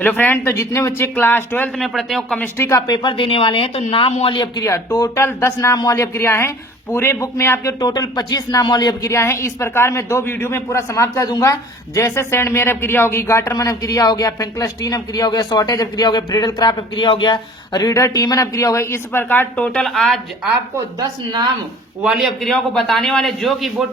Hello friend, तो जितने बच्चे क्लास 12th में पढ़ते हो केमिस्ट्री का पेपर देने वाले हैं तो नाम वाली अपक्रिया टोटल 10 नाम वाली अपक्रिया हैं। पूरे बुक में आपके टोटल 25 नाम वाली अपक्रिया हैं। इस प्रकार मैं 2 वीडियो में पूरा समाप्त कर दूंगा। जैसे सेंड मेयर अपक्रिया होगी, गाटरमन अपक्रिया हो गया, फिंकलस्टीन अपक्रिया हो गया, शॉर्टेज अपक्रिया हो गया, फ्रीडल क्राफ्ट अपक्रिया हो गया, रीडर टीमन अपक्रिया हो गया। इस प्रकार टोटल आज आपको 10 नाम वाली अपक्रियाओं को बताने वाले, जो कि बोर्ड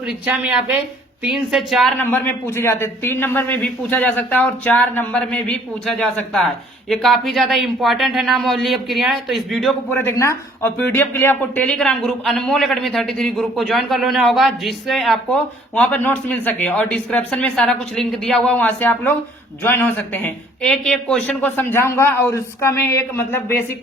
परीक्षा में आपके 3 से 4 नंबर में पूछे जाते हैं। 3 नंबर में भी पूछा जा सकता है और 4 नंबर में भी पूछा जा सकता है। ये काफी ज्यादा इंपॉर्टेंट है नाम वाली अपक्रियाएं, तो इस वीडियो को पूरा देखना। और पीडीएफ के लिए आपको टेलीग्राम ग्रुप अनमोल एकेडमी 33 ग्रुप को ज्वाइन कर लेना होगा, जिससे आपको वहां पर नोट्स मिल सके। और डिस्क्रिप्शन में सारा कुछ लिंक दिया हुआ, वहां से आप लोग ज्वाइन हो सकते हैं। एक एक क्वेश्चन को समझाऊंगा और उसका मैं एक बेसिक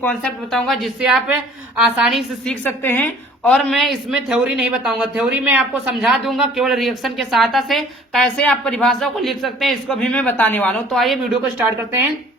कॉन्सेप्ट बताऊंगा, जिससे आप आसानी से सीख सकते हैं। और मैं इसमें थ्योरी नहीं बताऊंगा, थ्योरी में आपको समझा दूंगा केवल रिएक्शन के सहायता से कैसे आप परिभाषा को लिख सकते हैं, इसको भी मैं बताने वाला हूं। तो आइए वीडियो को स्टार्ट करते हैं।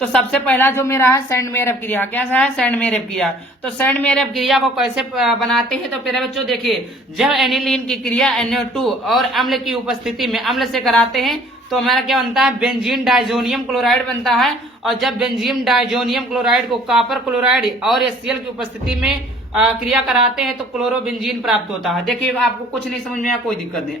तो सबसे पहला जो मेरा है सेंड मेयर अपक्रिया। कैसा है? सेंड मेयर अपक्रिया। तो सेंड मेयर अपक्रिया को कैसे बनाते हैं? तो प्यारे बच्चों देखिए, जब एनिलीन की क्रिया NO2 और अम्ल की उपस्थिति में अम्ल से कराते हैं तो हमारा क्या बनता है? बेंजीन डाइजोनियम क्लोराइड बनता है। और जब बेंजीन डाइजोनियम क्लोराइड को कॉपर क्लोराइड और HCl की उपस्थिति में क्रिया कराते हैं तो क्लोरोबेंजीन प्राप्त होता है। देखिए, आपको कुछ नहीं समझ में आया, कोई दिक्कत नहीं,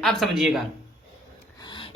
आप समझिएगा।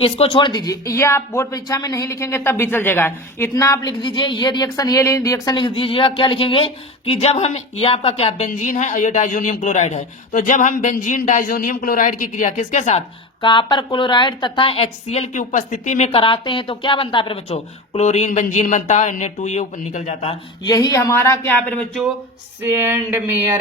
इसको छोड़ दीजिए, ये आप बोर्ड परीक्षा में नहीं लिखेंगे तब भी चल जाएगा। इतना आप लिख दीजिए, ये रिएक्शन लिख दीजिएगा। क्या लिखेंगे कि जब हम, ये आपका क्या बेंजीन है और ये डाइजोनियम क्लोराइड है, तो जब हम बेंजीन डाइजोनियम क्लोराइड की क्रिया किसके साथ? कॉपर क्लोराइड तथा HCl की उपस्थिति में कराते हैं तो क्या बनता है फिर बच्चों? क्लोरीन बेंजीन बनता है, Na2 ये ऊपर निकल जाता है। यही हमारा क्या है फिर बच्चों? Send mayor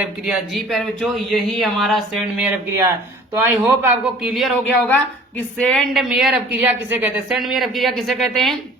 अपक्रिया। जी प्यारे बच्चों, यही हमारा सेंड मेयर अपक्रिया है। तो आई होप आपको क्लियर हो गया होगा कि सेंड मेयर अपक्रिया किसे कहते हैं। सेंड मेयर अपक्रिया किसे कहते हैं?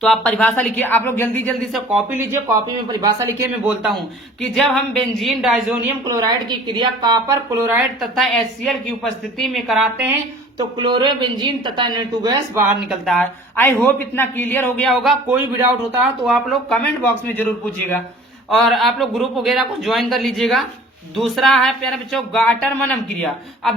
तो आप परिभाषा लिखिए, आप लोग जल्दी जल्दी से कॉपी लीजिए, कॉपी में परिभाषा लिखिए। मैं बोलता हूं कि जब हम बेंजीन डाइजोनियम क्लोराइड की क्रिया कॉपर क्लोराइड तथा HCl की उपस्थिति में कराते हैं तो क्लोरोबेंजीन तथा Na2 गैस बाहर निकलता है। आई होप इतना क्लियर हो गया होगा। कोई भी डाउट होता है तो आप लोग कमेंट बॉक्स में जरूर पूछिएगा और आप लोग ग्रुप वगैरह को ज्वाइन कर लीजिएगा। दूसरा है प्यारे बच्चों गाटरमन अपक्रिया। अब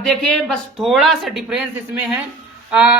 देखिए, बस थोड़ा सा डिफरेंस इसमें है।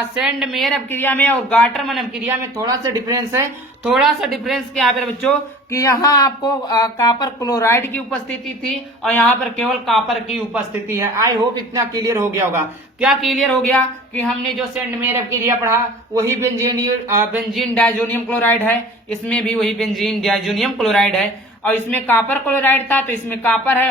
सेंड मेयर अपक्रिया में और गाटरमन अपक्रिया में थोड़ा सा डिफरेंस है। थोड़ा सा डिफरेंस क्या है बच्चों कि यहाँ आपको कॉपर क्लोराइड की उपस्थिति थी और यहाँ पर केवल कॉपर की उपस्थिति है। आई होप इतना क्लियर हो गया होगा। क्या क्लियर हो गया कि हमने जो सेंड मेयर अपक्रिया पढ़ा वही बेंजीन डाइजोनियम क्लोराइड है, इसमें भी वही बेंजीन डाइजोनियम क्लोराइड है। और इसमें कॉपर क्लोराइड था तो इसमें कॉपर है,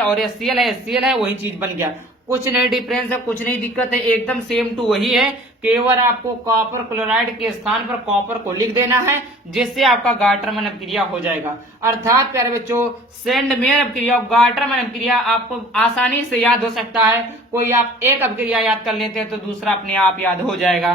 और HCl है, वही चीज बन गया। कुछ नहीं डिफरेंस है, कुछ नहीं दिक्कत है, एकदम सेम टू वही है। केवल आपको कॉपर क्लोराइड के स्थान पर कॉपर को लिख देना है, जिससे आपका गाटरमन अपक्रिया हो जाएगा। अर्थात प्यारे बच्चों, सेंड मेयर अपक्रिया और गाटरमन अपक्रिया आपको आसानी से याद हो सकता है। कोई आप एक अपक्रिया याद कर लेते हैं तो दूसरा अपने आप याद हो जाएगा।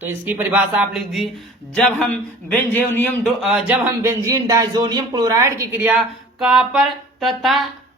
तो इसकी परिभाषा आप लिख दी, जब हम बेंजीन डाइजोनियम क्लोराइड की क्रिया कॉपर तथा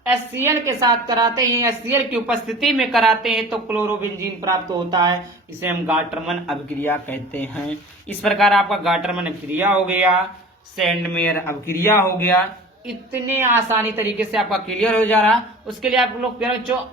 HCl के साथ कराते हैं, HCl की उपस्थिति में कराते हैं तो क्लोरोबेंजीन प्राप्त होता है। इसे हम गाटरमन अपक्रिया कहते हैं। इस प्रकार आपका गाटरमन अपक्रिया हो गया, सेंड मेयर अपक्रिया हो गया। इतने आसानी तरीके से आपका क्लियर हो जा रहा। उसके लिए आप लोग प्यारे बच्चों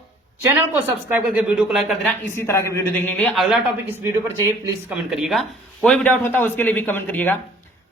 चैनल को सब्सक्राइब करके वीडियो को लाइक कर देना। इसी तरह के वीडियो देखने के लिए अगला टॉपिक इस वीडियो पर चाहिए, प्लीज कमेंट करिएगा। कोई भी डाउट होता है उसके लिए भी कमेंट करिएगा।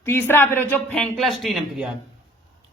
तीसरा फिर बच्चों फिंकलस्टीन अपक्रिया।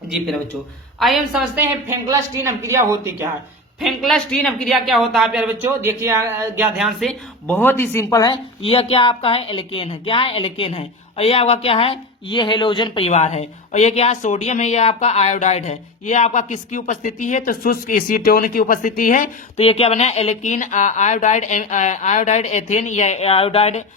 जी फिर बच्चों, आइए हम समझते हैं फिंकलस्टीन अपक्रिया होती क्या है। फिंकलस्टीन अपक्रिया क्या होता है प्यारे बच्चों? देखिए क्या ध्यान से, बहुत ही सिंपल है। यह क्या आपका है? एल्केन है। क्या है? एल्केन है। और ये आपका क्या है? ये हेलोजन परिवार है। और ये क्या है? सोडियम है। ये आपका आयोडाइड है। ये आपका किसकी उपस्थिति है? तो शुष्क एसीटोन की उपस्थिति है। तो ये क्या बना? एल्कीन आयोडाइड एथेन या आयोडाइड,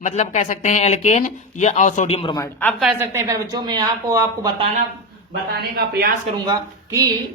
मतलब कह सकते हैं एल्केन या और सोडियम ब्रोमाइड। अब कह सकते हैं प्यारे बच्चों, मैं यहाँ को आपको बताने का प्रयास करूंगा कि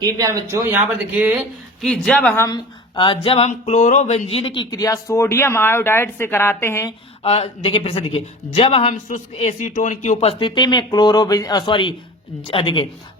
प्यारे बच्चों यहाँ पर देखिए कि जब हम क्लोरोबेंजीन की क्रिया सोडियम आयोडाइड से कराते हैं, देखिए फिर से देखिए, जब हम शुष्क एसीटोन की उपस्थिति में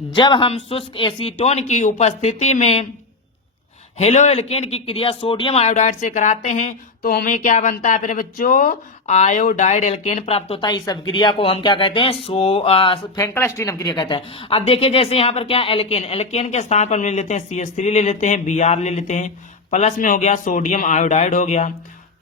जब हम शुष्क एसीटोन की उपस्थिति में हेलो एल्केन की क्रिया सोडियम आयोडाइड से कराते हैं तो हमें क्या बनता है फिर बच्चों? आयोडाइड एल्केन प्राप्त होता है। इस अपक्रिया को हम क्या कहते हैं? फिंकलस्टीन अपक्रिया कहते हैं। अब देखिए, जैसे यहाँ पर क्या एल्केन के स्थान पर ले लेते हैं CH3 ले लेते हैं, Br ले लेते हैं, प्लस में हो गया सोडियम आयोडाइड हो गया।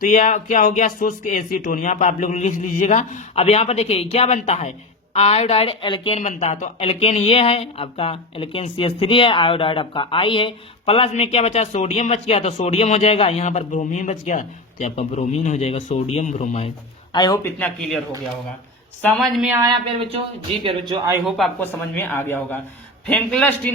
तो यह क्या हो गया, शुष्क एसीटोन। यहाँ पर आप लोग लिख लीजिएगा। अब यहाँ पर देखिए क्या बनता है, आयोडाइड एल्केन बनता है। तो एल्केन ये है आपका, एल्केन CH3 है, आयोडाइड आपका I है, प्लस में क्या बचा, सोडियम बच गया, तो सोडियम हो जाएगा। यहाँ पर ब्रोमीन बच गया तो आपका ब्रोमीन हो जाएगा, सोडियम ब्रोमाइड। आई होप इतना क्लियर हो गया होगा, समझ में आया प्यारे बच्चों? जी प्यारे बच्चों, आई होप आपको समझ में आ गया होगा। फेंकलस्टीन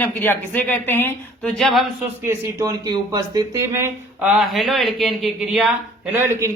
अपक्रिया किसे कहते हैं? तो जब हम शुष्क एसीटोन की उपस्थिति में हेलो एल्केन की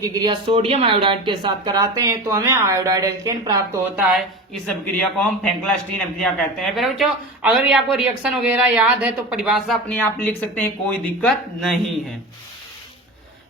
क्रिया सोडियम आयोडाइड के साथ कराते हैं तो हमें आयोडाइड एल्केन प्राप्त होता है। इस अपक्रिया को हम फेंकलस्टीन अपक्रिया कहते हैं। फिर बच्चों अगर ये आपको रिएक्शन वगैरह याद है तो परिभाषा अपने आप लिख सकते हैं, कोई दिक्कत नहीं है।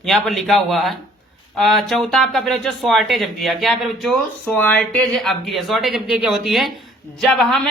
यहाँ पर लिखा हुआ है चौथा आपका फिर बच्चों शॉर्टेज अपक्रिया। क्या है फिर बच्चों? शॉर्टेज अपक्रिया। शॉर्टेज अपक्रिया क्या होती है? जब हम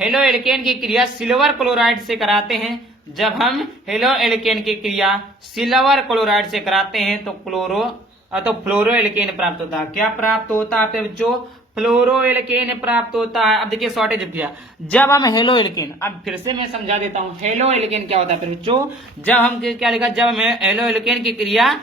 हेलो एल्केन की क्रिया सिल्वर क्लोराइड से कराते हैं, जब हम हेलो एल्केन की क्रिया सिल्वर क्लोराइड से कराते हैं तो फ्लोरो एल्केन प्राप्त होता है। क्या प्राप्त होता है बच्चों? फ्लोरो एल्केन प्राप्त होता है। अब देखिए शॉर्टेज अपक्रिया, जब हम हेलो एल्केन, अब फिर से मैं समझा देता हूं, हेलो एल्केन क्या होता है फिर बच्चों? जब हम क्या लिखा, जब हम हेलो एल्केन की क्रिया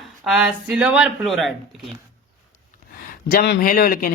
सिल्वर फ्लोराइड, देखिए जब हम हेलो एल्केन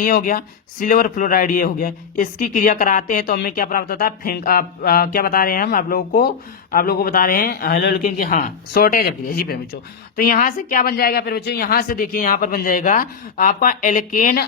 ये हो गया, सिल्वर फ्लोराइड ये हो गया, इसकी क्रिया कराते हैं तो हमें क्या प्राप्त होता है? क्या बता रहे हैं हम आप लोगों को बता रहे हैं हेलो एल्केन की, हाँ, शॉर्टेज अपक्रिया। जी फिर बच्चों, तो यहां से क्या बन जाएगा फिर बच्चों? यहां से देखिए यहाँ पर बन जाएगा आपका एल्केन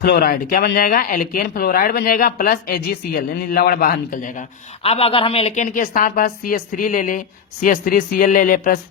फ्लोराइड। क्या बन जाएगा? एल्केन फ्लोराइड बन जाएगा प्लस AgCl, यानी लवण बाहर निकल जाएगा। अब अगर हम एल्केन के स्थान पर CH3 ले ले, CH3Cl ले ले प्लस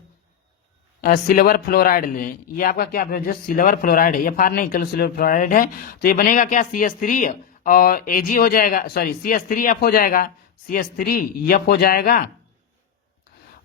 सिल्वर फ्लोराइड ले, ये आपका क्या है? जो सिल्वर फ्लोराइड है, ये फार नहीं कल सिल्वर फ्लोराइड है, तो ये बनेगा क्या? CH3 और Ag हो जाएगा, सॉरी CH3F हो जाएगा, CH3F हो जाएगा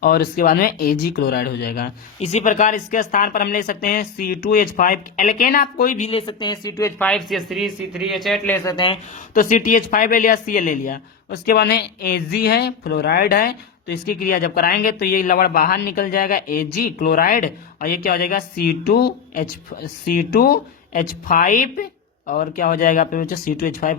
और उसके बाद में Ag क्लोराइड हो जाएगा। इसी प्रकार इसके स्थान पर हम ले सकते हैं C2H5, एल्केन आप कोई भी ले सकते हैं, C2H5 CH3 C3H8 ले सकते हैं। तो CTH5 ले लिया, Cl ले लिया, उसके बाद में Ag है, फ्लोराइड है, तो इसकी क्रिया जब कराएंगे तो ये लवण बाहर निकल जाएगा Ag क्लोराइड, और ये क्या हो जाएगा? C2H5 और क्या हो जाएगा फिर बच्चों? C2H5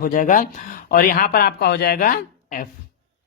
हो जाएगा, और यहाँ पर आपका हो जाएगा F,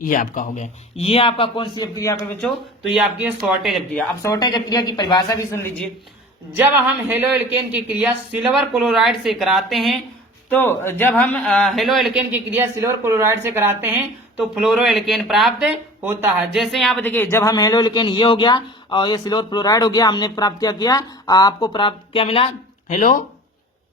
ये आपका हो गया। ये आपका कौन सी अपक्रिया पे बच्चों? तो ये आपकी शॉर्टेज अपक्रिया। अब शॉर्टेज अपक्रिया की परिभाषा भी सुन लीजिए। जब हम हेलो एल्केन की क्रिया सिल्वर क्लोराइड से कराते हैं, तो जब हम हेलो एल्केन की क्रिया सिल्वर क्लोराइड से कराते हैं तो फ्लोरो एल्केन प्राप्त होता है। जैसे यहाँ पे देखिए, जब हम हेलो एल्केन ये हो गया और ये सिल्वर फ्लोराइड हो गया, हमने प्राप्त क्या किया? आपको प्राप्त क्या मिला? हेलो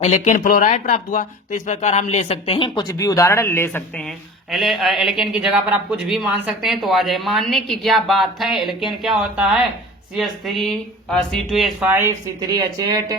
एल्केन फ्लोराइड प्राप्त हुआ। तो इस प्रकार हम ले सकते हैं, कुछ भी उदाहरण ले सकते हैं। एल्केन की जगह पर आप कुछ भी मान सकते हैं तो आ जाए। मानने की क्या बात है? एल्केन क्या होता है? CH3 C2H5 C3H8,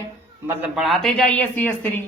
मतलब बढ़ाते जाइए CH3।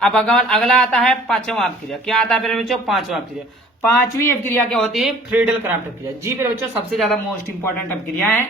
अब अगला आता है पांचवा अपक्रिया। क्या आता है मेरे बच्चों? पांचवा अपक्रिया। पांचवी अपक्रिया क्या होती है? Friedel Crafts अपक्रिया। जी मेरे बच्चों, सबसे ज्यादा मोस्ट इंपॉर्टेंट अपक्रिया है।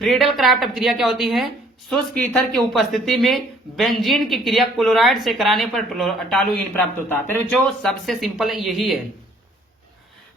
फ्रीडल क्राफ्ट अपक्रिया क्या होती है? शुष्क ईथर की उपस्थिति में बेंजीन की क्रिया क्लोराइड से कराने पर टॉलुइन प्राप्त होता है। फिर बच्चों सबसे सिंपल यही है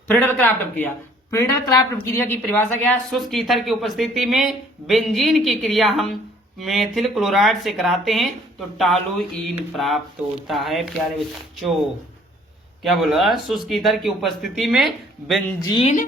फ्रीडल क्राफ्ट अपक्रिया। फ्रीडल क्राफ्ट अपक्रिया की परिभाषा क्या है? शुष्क ईथर की उपस्थिति में बेंजीन की क्रिया हम मेथिल क्लोराइड से कराते हैं तो टॉलुइन प्राप्त होता है। प्यारे बच्चों क्या बोला? शुष्क ईथर की उपस्थिति में बेंजीन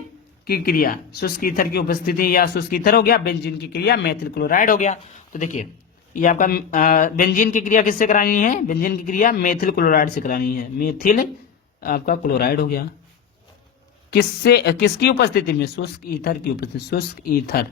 की क्रिया, शुष्क ईथर की उपस्थिति या शुष्क ईथर हो गया, बेंजीन की क्रिया मेथिल क्लोराइड हो गया। तो देखिए ये आपका बेंजीन की क्रिया किससे करानी है? बेंजीन की क्रिया मेथिल क्लोराइड से करानी है। मेथिल आपका क्लोराइड हो गया, किसकी उपस्थिति में? शुष्क ईथर की उपस्थिति, शुष्क ईथर।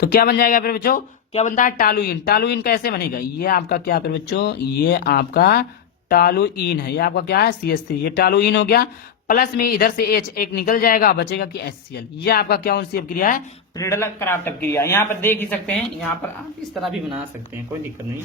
तो क्या बन जाएगा फिर बच्चों? क्या बनता है? टॉलुइन। टॉलुइन कैसे बनेगा? ये आपका क्या फिर बच्चों? ये आपका टॉलुइन है। ये आपका क्या है? CH3। ये टॉलुइन हो गया, प्लस में इधर से H एक निकल जाएगा, बचेगा कि HCl। ये आपका क्या कौन सी अपक्रिया है? फ्रीडल क्राफ्ट अपक्रिया। यहाँ पर देख ही सकते हैं, यहाँ पर आप इस तरह भी बना सकते हैं, कोई दिक्कत नहीं।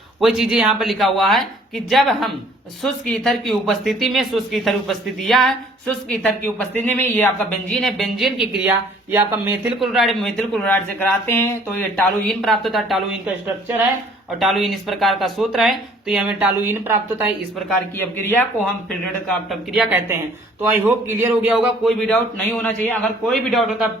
वही चीजें यहाँ पर लिखा हुआ है कि जब हम शुष्क ईथर की उपस्थिति में, शुष्क ईथर उपस्थिति यह है, शुष्क ईथर की उपस्थिति में ये आपका बेंजीन है, बेंजीन की क्रिया ये आपका मेथिल क्लोराइड से कराते हैं तो ये टॉलुइन प्राप्त होता है। टॉलुइन का स्ट्रक्चर है और टॉलुइन इस प्रकार का सूत्र है, तो ये हमें टॉलुइन प्राप्त होता है। इस प्रकार की अपक्रिया को हम फ्रीडल क्राफ्ट अपक्रिया कहते हैं। तो आई होप क्लियर हो गया होगा, कोई भी डाउट नहीं होना चाहिए। अगर कोई भी डाउट होता है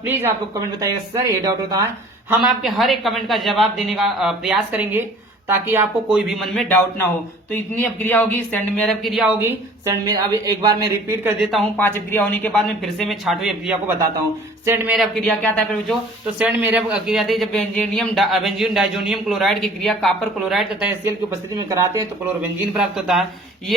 प्लीज आप लोग कमेंट बताइएगा, सर ये डाउट होता है, हम आपके हर एक कमेंट का जवाब देने का प्रयास करेंगे। ताकि आपको कोई भी मन में डाउट ना हो। तो इतनी अपक्रिया होगी, सेंडमेयर अपक्रिया होगी। सेंडमेयर, अब एक बार मैं रिपीट कर देता हूं, 5 अपक्रिया होने के बाद में फिर से मैं 6वीं अपक्रिया को बताता हूं। सेंडमेयर अपक्रिया क्या था बच्चों? तो सेंडमेयर अपक्रिया थी जब बेंजीन डाइजोनियम क्लोराइड की क्रिया कॉपर क्लोराइड तथा HCl की उपस्थिति में कराते हैं तो क्लोरोबेंजीन प्राप्त होता है। ये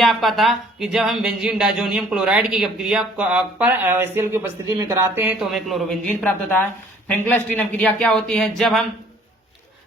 आपका था कि जब हम बेंजीन डाइजोनियम क्लोराइड की अपक्रिया पर HCl की उपस्थिति में कराते हैं तो हमें क्लोरोबेंजीन प्राप्त होता है। फ्रैंकल-स्टीन अपक्रिया क्या होती है?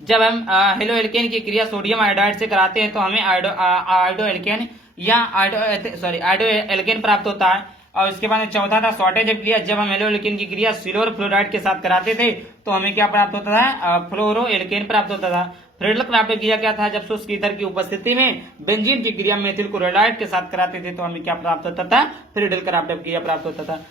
जब हम हेलो एल्केन की क्रिया सोडियम आयोडाइड से कराते हैं तो हमें आयोडो एल्केन या आयोडो एल्केन प्राप्त होता है। और इसके बाद चौथा था शॉर्टेज अपक्रिया, जब हम हेलो एल्केन की क्रिया सिल्वर फ्लोराइड के साथ कराते थे तो हमें क्या प्राप्त होता था? फ्लोरो एल्केन प्राप्त होता था। फ्रेडल क्राफ्ट अपक्रिया क्या था? जब शुष्क ईथर की उपस्थिति में बेंजीन की क्रिया मेथिल क्लोराइड के साथ कराते थे तो हमें क्या प्राप्त होता था? फ्रेडल क्राफ्ट अपक्रिया प्राप्त होता था।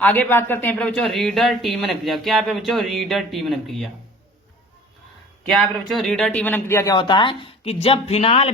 आगे बात करते हैं बच्चों रीडर टीमन अपक्रिया। क्या है बच्चों? रीडर टीमन अपक्रिया क्या है बच्चों? रीडर टीमन अपक्रिया क्या होता है कि जब फिनाल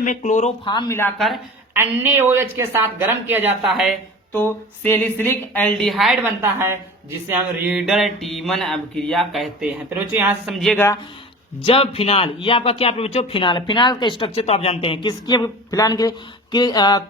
में क्लोरोफॉर्म मिलाकर NaOH के साथ गर्म किया जाता है तो सेलिसिलिक एल्डिहाइड बनता है, जिसे हम रीडर टीमन अपक्रिया कहते हैं। फिर बच्चों यहां से समझिएगा, जब फिनाल, ये आपका क्या बच्चों? फिनाल का स्ट्रक्चर तो आप जानते हैं,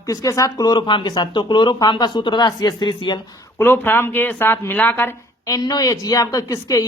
किसके साथ? क्लोरोफॉर्म के साथ। तो क्लोरोफॉर्म का सूत्र होता है CH3Cl। क्लोरोफॉर्म के साथ मिलाकर NaOH, ये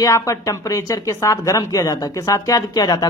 आपका टेम्परेचर के साथ गर्म किया जाता है,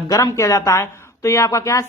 गर्म किया जाता है। तो ये आपका क्या है?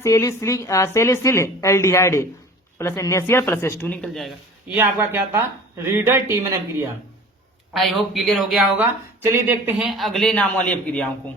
Salicyl aldehyde plus NaCl plus H2 निकल जाएगा। ये आपका क्या था? रीडर टीमन अपक्रिया। आई होप क्लियर हो गया होगा। चलिए देखते हैं अगले नाम वाली अपक्रियाओं को।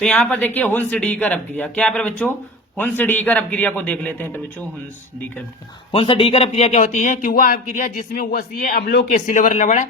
तो यहाँ पर देखिए हुन्स-डीकर अपक्रिया। क्या है बच्चों? हुन्स-डीकर अपक्रिया को देख लेते हैं बच्चों। हुन्स-डीकर अपक्रिया क्या होती है कि वह अपक्रिया जिसमें वसीय अम्लों के सिल्वर लवण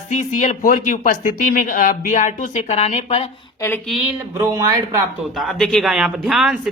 CCl4 की उपस्थिति में Br2 से कराने पर एल्कील ब्रोमाइड प्राप्त होता है। अब देखिएगा यहाँ पर ध्यान से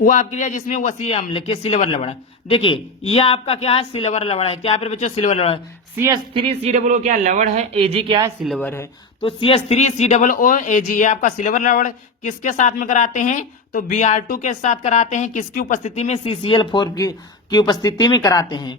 वह अपक्रिया जिसमें वसीय अम्ल के सिल्वर लवण, देखिए ये आपका क्या है? सिल्वर लवण है। क्या है बच्चों? सिल्वर लवण। CH3COO क्या लवण है? Ag क्या है? सिल्वर है। तो CH3COO Ag ये आपका सिल्वर लवण किसके साथ में कराते हैं? तो Br2 के साथ कराते हैं। किसकी उपस्थिति में? CCl4 की उपस्थिति में कराते हैं।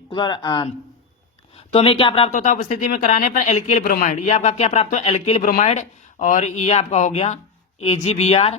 तो हमें क्या प्राप्त होता है? उपस्थिति में कराने पर एल्किल ब्रोमाइड। ये आपका क्या प्राप्त हो? Alkyl bromide. और ये आपका हो गया AgBr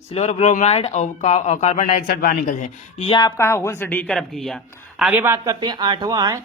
सिल्वर ब्रोमाइड और कार्बन डाइऑक्साइड बाहर निकल जाए। यह आपका हुन्स-डीकर अपक्रिया। आगे बात करते हैं, 8वां है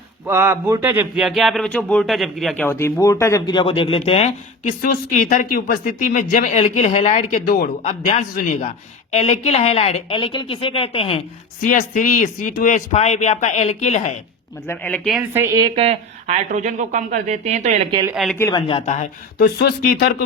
वोल्टेज अपक्रिया। क्या है बच्चों? वोल्टेज अपक्रिया क्या होती है? वोल्टेज अपक्रिया को देख लेते हैं कि शुष्क ईथर की उपस्थिति में जब एल्किल हैलाइड के 2 अणु, अब ध्यान से सुनिएगा, एल्किल किसे कहते हैं? CH3C2H5 ये आपका एल्किल है, मतलब एल्केन से एक हाइड्रोजन को कम कर देते हैं तो एल्किल बन जाता है। तो शुष्क ईथर की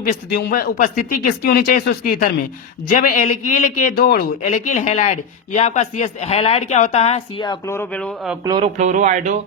उपस्थिति किसकी होनी चाहिए? शुष्क ईथर में जब एल्किल के 2 अणु, एल्किल हैलाइड, ये आपका हैलाइड क्या होता है? क्लोरोफ्लोरोआइडो।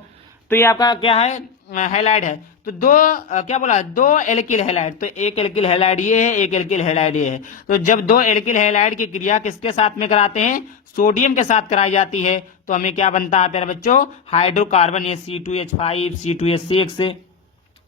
तो ये आपका क्या है? हैलाइड है। तो दो एल्किल हैलाइड, तो एक एल्किल हैलाइड ये है, एक एल्किल हैलाइड ये है। तो जब 2 एल्किल हैलाइड की क्रिया किसके साथ में कराते हैं? सोडियम के साथ कराई जाती है तो हमें क्या बनता है प्यारे बच्चों? हाइड्रोकार्बन, ये C2H5 C2H6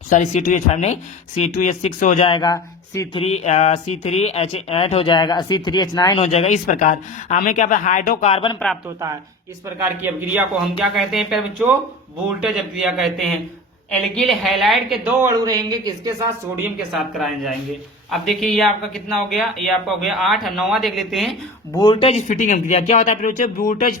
सॉरी C2H5 नहीं C2H6 हो जाएगा, C3H8 हो जाएगा, C3H9 हो जाएगा। इस प्रकार हमें क्या हाइड्रोकार्बन प्राप्त होता है। इस प्रकार की अपक्रिया को हम क्या कहते हैं प्यारे बच्चों? वोल्टेज अपक्रिया कहते हैं। एल्किल हैलाइड के 2 अणु रहेंगे, किसके साथ? सोडियम के साथ कराए जाएंगे। अब देखिए ये आपका कितना हो गया? ये आपका हो गया 8। 9वां देख लेते हैं, वोल्टेज फिटिंग अपक्रिया। क्या होता है प्यारे बच्चों? वोल्टेज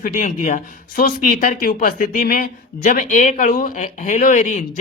फिटिंग अपक्रिया। शुष्क ईथर की उपस्थिति में जब एक अणु हेलोएरीन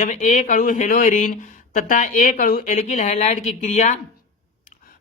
तथा एक अणु एल्किल हैलाइड की क्रिया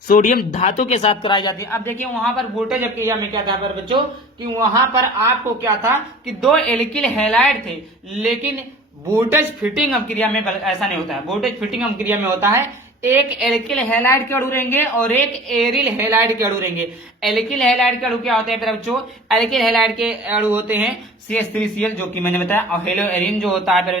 सोडियम धातु के साथ कराई जाती है। अब देखिए वहां पर वोल्टेज अपक्रिया में क्या था बच्चों कि वहां पर आपको क्या था कि 2 एल्किल हैलाइड थे, लेकिन वोल्टेज फिटिंग अपक्रिया में ऐसा नहीं होता है। वोल्टेज फिटिंग अपक्रिया में होता है एक एल्किल हैलाइड के अणु रहेंगे और एक एरिल हैलाइड के अणु रहेंगे। एल्किल हैलाइड के अणु क्या होते हैं प्यारे बच्चों? एल्किल हैलाइड के अणु होते हैं CH3Cl जो कि मैंने बताया, और हेलोएरीन जो होता है प्यारे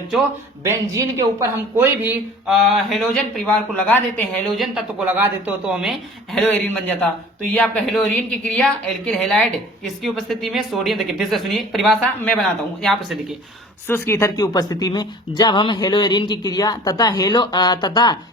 बच्चों, बेंजीन के ऊपर हम कोई भी हेलोजन परिवार को लगा देते हैं, हेलोजन तत्व को लगा देते हो तो हमें हेलोएरीन बन जाता। तो ये आपका हेलोएरीन की क्रिया एल्किल हैलाइड किसकी उपस्थिति में? सोडियम। देखिए फिर से सुनिए, परिभाषा मैं बनाता हूं यहाँ पर से। देखिए शुष्क ईथर की उपस्थिति में जब हम हेलोएरीन की क्रिया तथा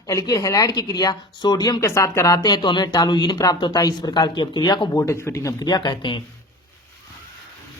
एल्किल हैलाइड की क्रिया सोडियम के साथ कराते हैं तो हमें टॉलुईन प्राप्त होता है। इस प्रकार की अपक्रिया को वोल्टेज फिटिंग अपक्रिया कहते हैं।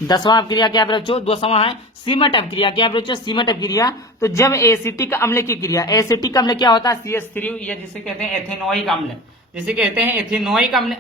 10वां अपक्रिया क्या बच्चों? 2वां है सीमट अपक्रिया। क्या बच्चों? सीमट अपक्रिया। तो जब एसिटिक अम्ल की क्रिया, एसिटिक अम्ल क्या होता है? CH3 या जिसे कहते हैं एथेनोइक अम्ल, जिसे कहते हैं एथेनोइक अम्ल,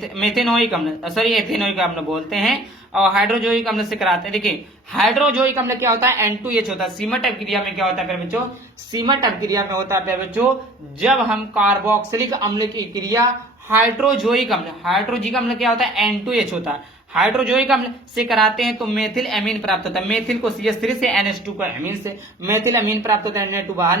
मेथेनोइक अम्ल, सॉरी एथेनोइक अम्ल बोलते हैं। और हाइड्रोजोइक अम्ल से कराते हैं। देखिए हाइड्रोजोइक अम्ल क्या होता है, N2H होता है। सीमट अपक्रिया में क्या होता है प्यारे बच्चों, सीमट अपक्रिया में होता है प्यारे बच्चों, जब हम कार्बोक्सिलिक अम्ल की क्रिया हाइड्रोजोइक अम्ल, हाइड्रोजिक अम्ल क्या होता है, N2H होता है, हाइड्रोजोइक अम्ल से कराते हैं तो मेथिल एमीन प्राप्त होता है। मेथिल को CH3 से NH2 को एमीन से मेथिल अमीन प्राप्त होता है, Na2 बाहर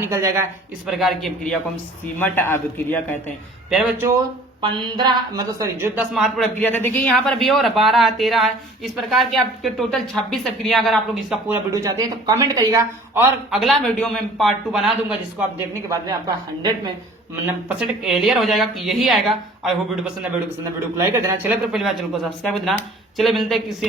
निकल जाएगा। इस प्रकार की अपक्रिया को हम सीमट अपक्रिया कहते हैं। प्यारे बच्चों 15 मतलब सॉरी जो 10 महत्वपूर्ण अपक्रिया थे, देखिए यहाँ पर भी और 12 13 है, इस प्रकार के आपके टोटल 26 अपक्रिया। अगर आप लोग इसका पूरा वीडियो चाहते हैं तो कमेंट करिएगा, और अगला वीडियो में पार्ट 2 बना दूंगा, जिसको आप देखने के बाद में आपका 100 में % क्लियर हो जाएगा कि यही आएगा। आई होप वीडियो पसंद है, वीडियो को लाइक कर देना। चले फिर पहली बार चैनल को सब्सक्राइब कर देना। चले मिलते हैं किसी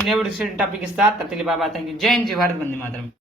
नए वीडियो टॉपिक के साथ, तब तक के लिए बाय बाय, थैंक यू, जय हिंद, जय भारत, वंदे मातरम।